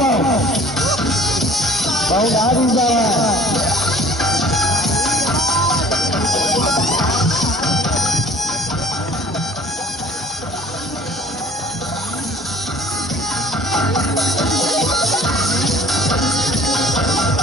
không? Bóng đá đi ra ngoài.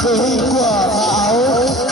Đội hình của áo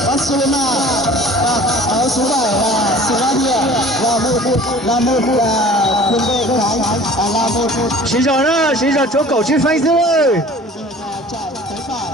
Barcelona và áo số 7 là Slavia là một quân vệ cánh là một洗手呢？洗手，左狗去翻译队。 chạy cánh phải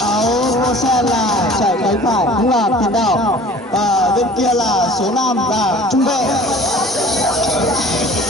áo Rosen là chạy cánh phải cũng là tiền đạo và bên kia là số 5 là trung vệ.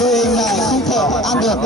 Đội hình này không thể ăn được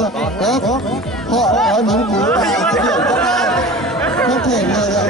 họ có những cú điểm rất cao không thể ngờ được.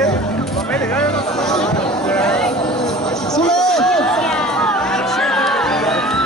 Xuống lên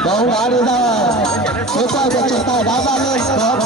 bóng đá đi ra ngoài phía sau của trọng tài đá văng lên đó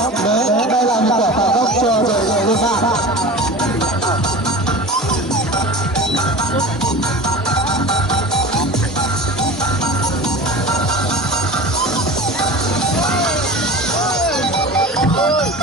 đây là một quả phạt góc cho đội bạn.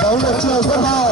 Bóng được chiều rất hay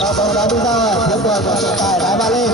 và bóng đá đi ra ngoài phía của trọng tài đá văng lên.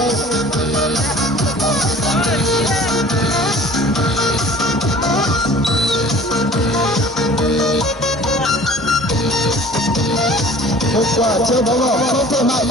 Một quả chơi bóng rổ không thể mạnh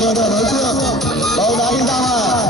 vừa để đối phương bóng đá đi ra ngoài.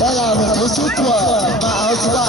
Đây là một cú sút của mặc áo số 7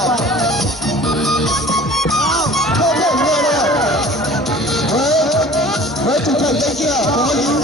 không thể ngờ được với thủ thành bên kia có những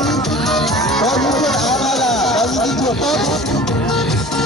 quần áo hay là có những kỹ thuật tốt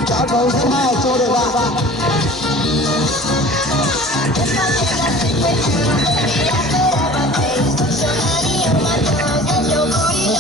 trả bóng số 2 cho đội bạn.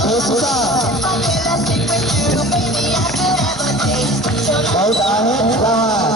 Một số ra bóng đá hết ra ngoài.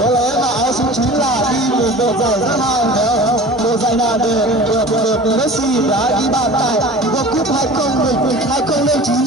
Có lẽ là áo số 9 là đi một độ dài rất hay phải không? Độ dài nào được Messi đã ghi bàn tại World Cup 2009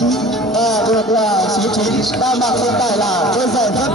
được là số 9 đang mặc hiện tại là đôi giày nhất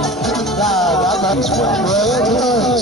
là đã có với chúng tôi.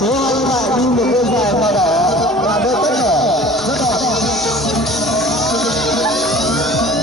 Số 27 đi một đôi giày màu đỏ và đôi tất đỏ rất đẹp.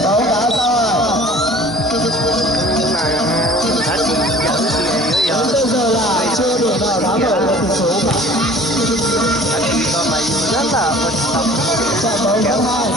Bóng đá ra ngoài. Bây giờ là chưa được nào đá mở được tỷ số mà. Chạy bóng rất hay.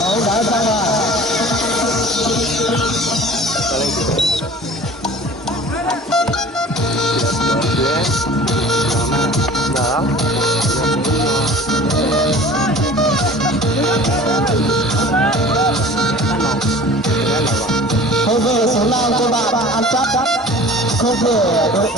Bóng đá ra ngoài. Không về số 5 cho bạn ăn chắc không thể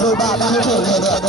đội bạn không thể về được.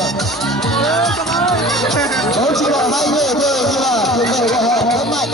Bóng chỉ là hay về thôi nhưng mà quyền về của họ rất mạnh.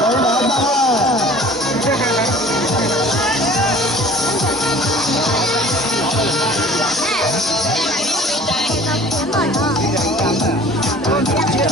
Bóng đá ra ngoài.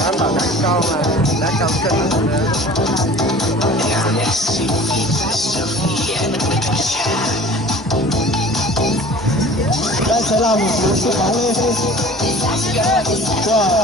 Hắn bảo đá cao cân Đây sẽ là một cú sút bóng lên của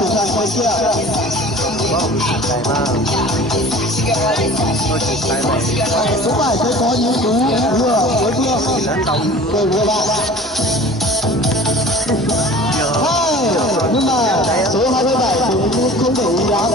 thủ thành bên kia. Số 7 sẽ có những cú vừa đối phương để vừa bạn. Nhưng mà số 27 cũng không để ý lắm.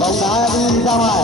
Bóng đá đi ra ngoài.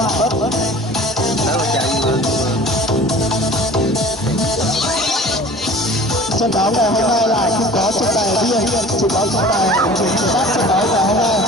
Trận đấu ngày hôm nay là không có trọng tài viên, chỉ có trọng tài chủ bắt trận đấu ngày hôm nay.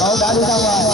Bóng đá đi ra ngoài.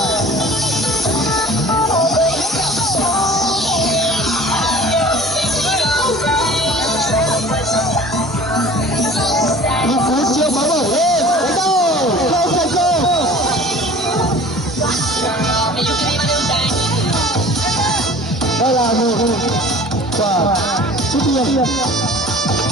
tiên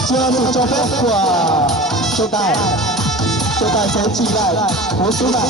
chưa sự cho phép của trọng tài sẽ chỉ lại cú sút này.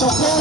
Chọc khe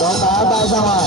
bóng đá bay ra ngoài.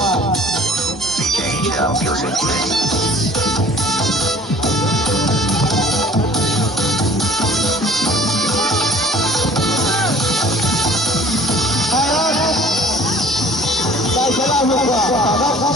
Đây sẽ là hiệu quả của cả góc.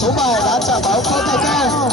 Số 7 đã trả bóng không thành công.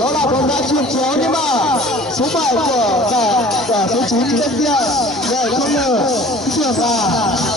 Đó là bóng đá chuyền chéo nhưng mà số 7 của số 9 trên kia để không ngờ tưởng là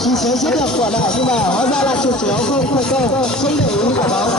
thì sẽ giết được quả lại nhưng mà hóa ra là chuyền chéo không để ý quả bóng.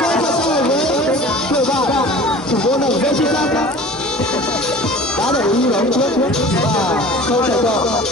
Chơi thật sai với tuổi bạn thủ môn này rất xuất sắc đã để ý bóng trước và không thành công.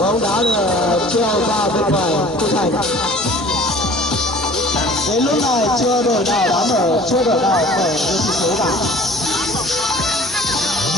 Bóng đá treo ra bên ngoài khung thành. Đến lúc này chưa đội nào đá mở, chưa đội nào mở được tỷ số cả.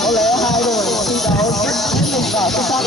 Có lẽ hai đội thi đấu hết mình và xuất sắc.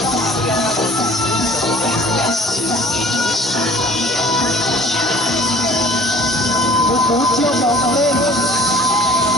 Một cú chiêu bóng lên.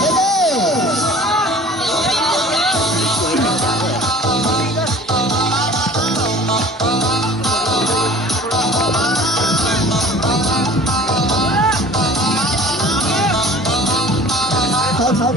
Lên đây.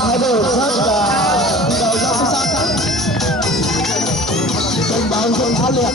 Hai đội rất là thi đấu rất xuất sắc. Tranh bóng rất ác liệt.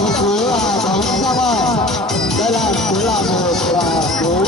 Một cú là bóng ra ngoài. Đây là cú là một và cú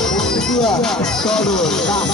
kia cho đội bạn.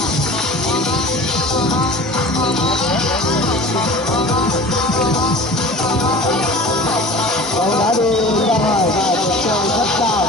Bóng đá đi ra ngoài và chơi rất cao.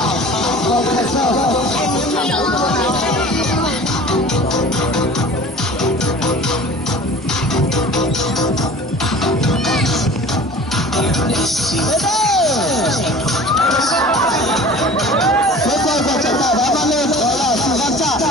Không thành công. Mấy quay của trọng tài đã vang lên đó là sự va chạm.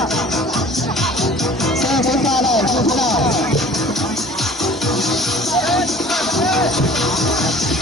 Xem cái pha này như thế nào.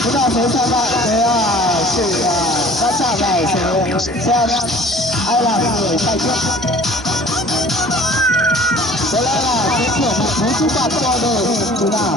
Chúng ta sẽ xem lại cái sự va chạm này sẽ xem ai là người sai trước. Có lẽ là cái kiểu một cú sút phạt cho đội chủ nhà.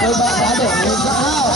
Các bạn đã để lên rất cao.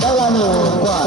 Đây là nổ quả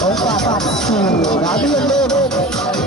bóng phạt từ đá biên lên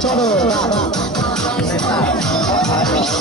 cho đội bạn.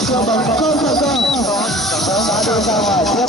Trường bóng không thành công. Bóng đá đưa ra ngoài tiếp.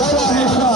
Đây là nhịp thở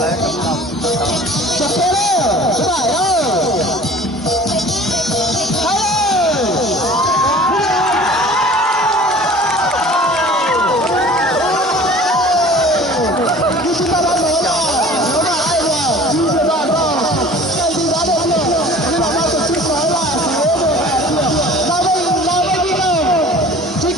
lẽ cộng đồng chặt chẽ đấy các bạn ơi